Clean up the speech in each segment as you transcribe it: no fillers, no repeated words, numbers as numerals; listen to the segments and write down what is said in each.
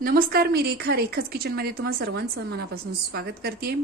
नमस्कार, मी रेखा रेखाच किचनमध्ये तुम्हा सर्वांचं मनापासून स्वागत करते।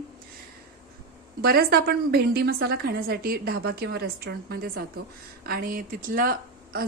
बऱ्याचदा आपण भेंडी मसाला खाण्यासाठी ढाबा किंवा रेस्टॉरंटमध्ये जातो आणि तिथला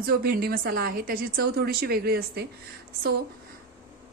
जो भेंडी मसाला आहे त्याची चव थोडीशी वेगळी असते। सो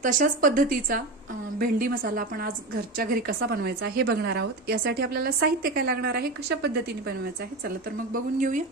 तशाच पद्धतीचा भेंडी मसाला आपण आज घरच्या घरी कसा बनवायचा हे बघणार आहोत। यासाठी आपल्याला साहित्य काय लागणार आहे, कशा पद्धतीने बनवायचं आहे, चला तर मग बघून घेऊया।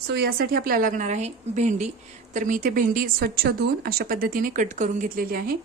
सो यासाठी आपल्याला लागणार आहे भेंडी। तर मी इथे भेंडी स्वच्छ धुवून अशा पद्धतीने कट करून घेतलेली आहे।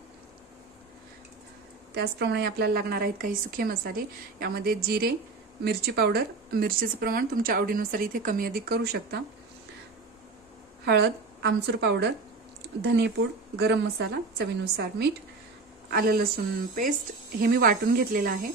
त्याचप्रमाणे आपल्याला लागणार आहेत काही सुखे मसाले। यामध्ये जिरे, मिरची पावडर, मिरचीचे प्रमाण तुमच्या आवडीनुसार इथे कमी अधिक करू शकता, हळद, आमचूर पावडर, धनेपूड, गरम मसाला, चवीनुसार मीठ, आलं लसूण पेस्ट हे मी वाटून घेतलेलं आहे,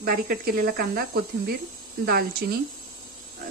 बारीक कट केलेला कांदा, कोथिंबीर, दालचिनी,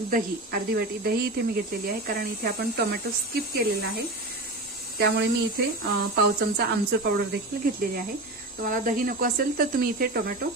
दही, अर्धी वाटी दही इथे मी घेतलेली आहे कारण इथे आपण टोमॅटो स्किप केलेला आहे, त्यामुळे मी इथे पाव चमचा आमचूर पावडर देखील घेतलेली आहे। तुम्हाला दही नको असेल तर तुम्ही इथे टोमॅटो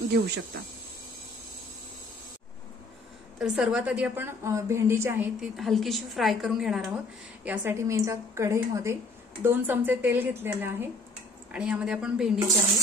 घेऊ शकता। तर सर्वात आधी आपण भेंडी जी आहे ती हलकीशी फ्राय करून घेणार आहोत। यासाठी मी इथे कढईमध्ये 2 चमचे तेल घेतलेले आहे आणि यामध्ये आपण भेंडी जी आहे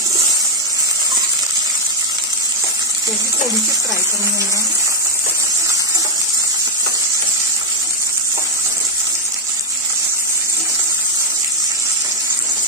त्याची थोडीशी फ्राय करून घेणार आहोत।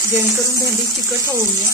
जेणेकरून भेंडी चिकट होऊ नये।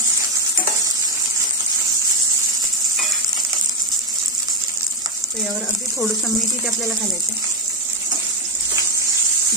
तर यावर अगदी थोडंसं मीठ इथे आपल्याला घालायचं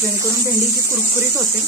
जेणेकरून भेंडी जी कुरकुरीत होते।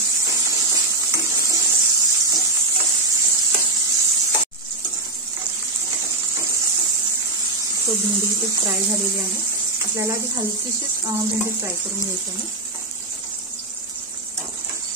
तो भेंडी इथे फ्राय झालेली आहे। आपल्याला आधी हलकीशी भेंडी फ्राय करून घ्यायची आहे।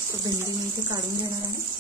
तो भेंडी मी इथे काढून घेणार आहे।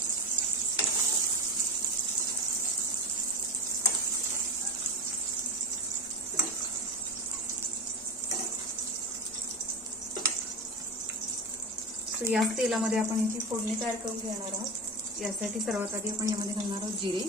तर याच तेलामध्ये आपण याची फोडणी तयार करून घेणार आहोत। यासाठी सर्वात आधी आपण यामध्ये घालणार आहोत जिरे,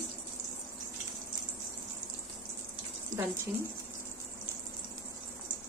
दालचिनी,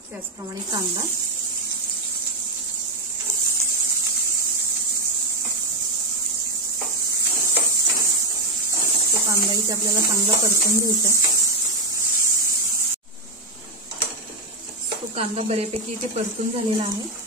त्याचप्रमाणे कांदा, तो कांदा इथे आपल्याला चांगला परतून घ्यायचा। तो कांदा बऱ्यापैकी इथे परतून झालेला आहे।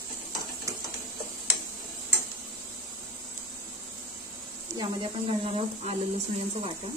यामध्ये आपण घालणार आहोत आलं लसूण यांचं वाटण,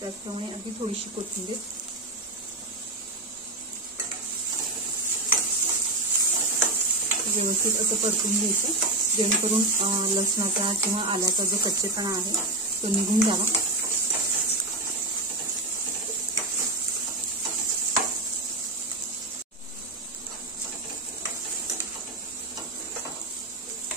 त्याचप्रमाणे अगदी थोडीशी कोथिंबीर, व्यवस्थित असं परतून घ्यायचं जेणेकरून लसणाचा किंवा आल्याचा जो कच्चेपणा आहे तो निघून जावा।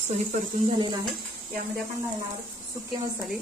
सो हे परतून झालेलं आहे। यामध्ये आपण घालणार सुके मसाले।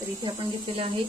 तर इथे आपण घेतलेले आहे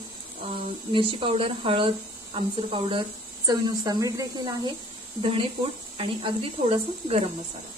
मिरची पावडर, हळद, आमचूर पावडर, चवीनुसार मीठ देखील आहे, धणेपूड आणि अगदी थोडासा गरम मसाला।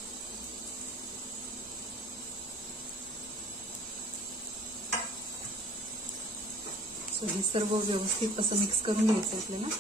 सो हे सर्व व्यवस्थित असं मिक्स करून घ्यायचं आपल्याला।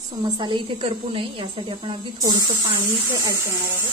सो मसाले इथे करपू नये यासाठी आपण अगदी थोडंसं पाणी इथे ऍड करणार आहोत।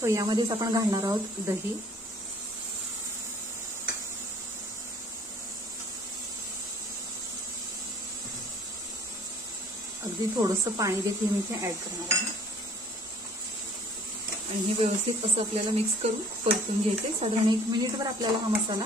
सो यामध्येच आपण घालणार आहोत दही, अगदी थोडंसं पाणी देखील मी इथे ऍड करणार आहे आणि हे व्यवस्थित असं आपल्याला मिक्स करून परतून घ्यायचे। साधारण 1 मिनिटभर आपल्याला हा मसाला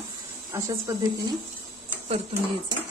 अशाच पद्धतीने परतून घ्यायचा।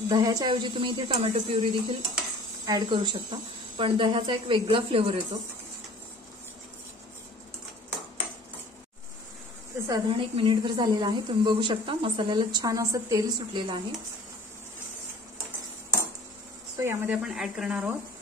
दह्याच्या ऐवजी तुम्ही इथे टोमॅटो प्युरी देखील ऍड करू शकता, पण दह्याचा एक वेगळा फ्लेवर येतो। तर साधारण 1 मिनिटभर झालेला आहे। तुम्ही बघू शकता मसाल्याला छान असं तेल सुटलेलं आहे। सो यामध्ये आपण ऍड करणार आहोत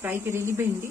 फ्राय केलेली भेंडी,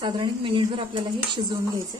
साधारण 1 मिनिटभर आपल्याला हे शिजवून घ्यायचं.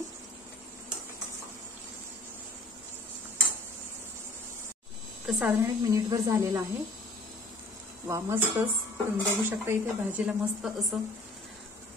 तर साधारण 1 मिनिटभर झालेलं आहे. वा, मस्तच तुम्ही बघू शकता इथे भाजीला मस्त असं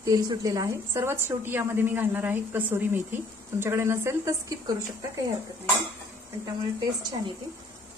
तेल सुटलेलं आहे. सर्वात शेवटी यामध्ये मी घालणार आहे कसुरी मेथी. तुमच्याकडे नसेल तर स्किप करू शकता, काही हरकत नाही, पण त्यामुळे टेस्ट छान येते.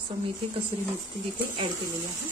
सो मी इथे कसुरी मेथी इथे ऍड केलेली आहे.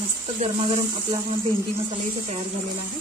मस्त गरमागरम आपला हा भेंडी मसाला इथे तयार झालेला आहे.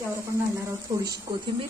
यावर आपण घालणार आहोत थोडीशी कोथिंबीर.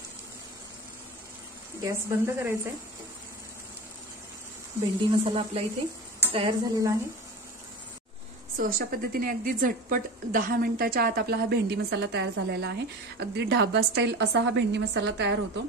गॅस बंद करायचा आहे. भेंडी मसाला आपला इथे तयार झालेला आहे. सो अशा पद्धतीने अगदी झटपट 10 मिनिटाच्या आत आपला हा भेंडी मसाला तयार झालेला आहे. अगदी ढाबा स्टाईल असा हा भेंडी मसाला तयार होतो.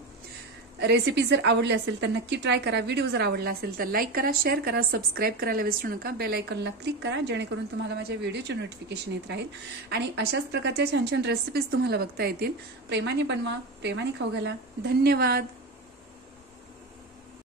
रेसिपी जर आवडली असेल तर नक्की ट्राय करा. व्हिडिओ जर आवडला असेल तर लाईक करा, शेअर करा, सबस्क्राईब करायला विसरू नका. बेल आयकॉनला क्लिक करा जेणेकरून तुम्हाला माझ्या व्हिडिओचे नोटिफिकेशन येत राहील. आणि अशाच प्रकारच्या छान छान रेसिपीज तुम्हाला बघता येतील. प्रेमाने बनवा, प्रेमाने खाऊ घाला. धन्यवाद.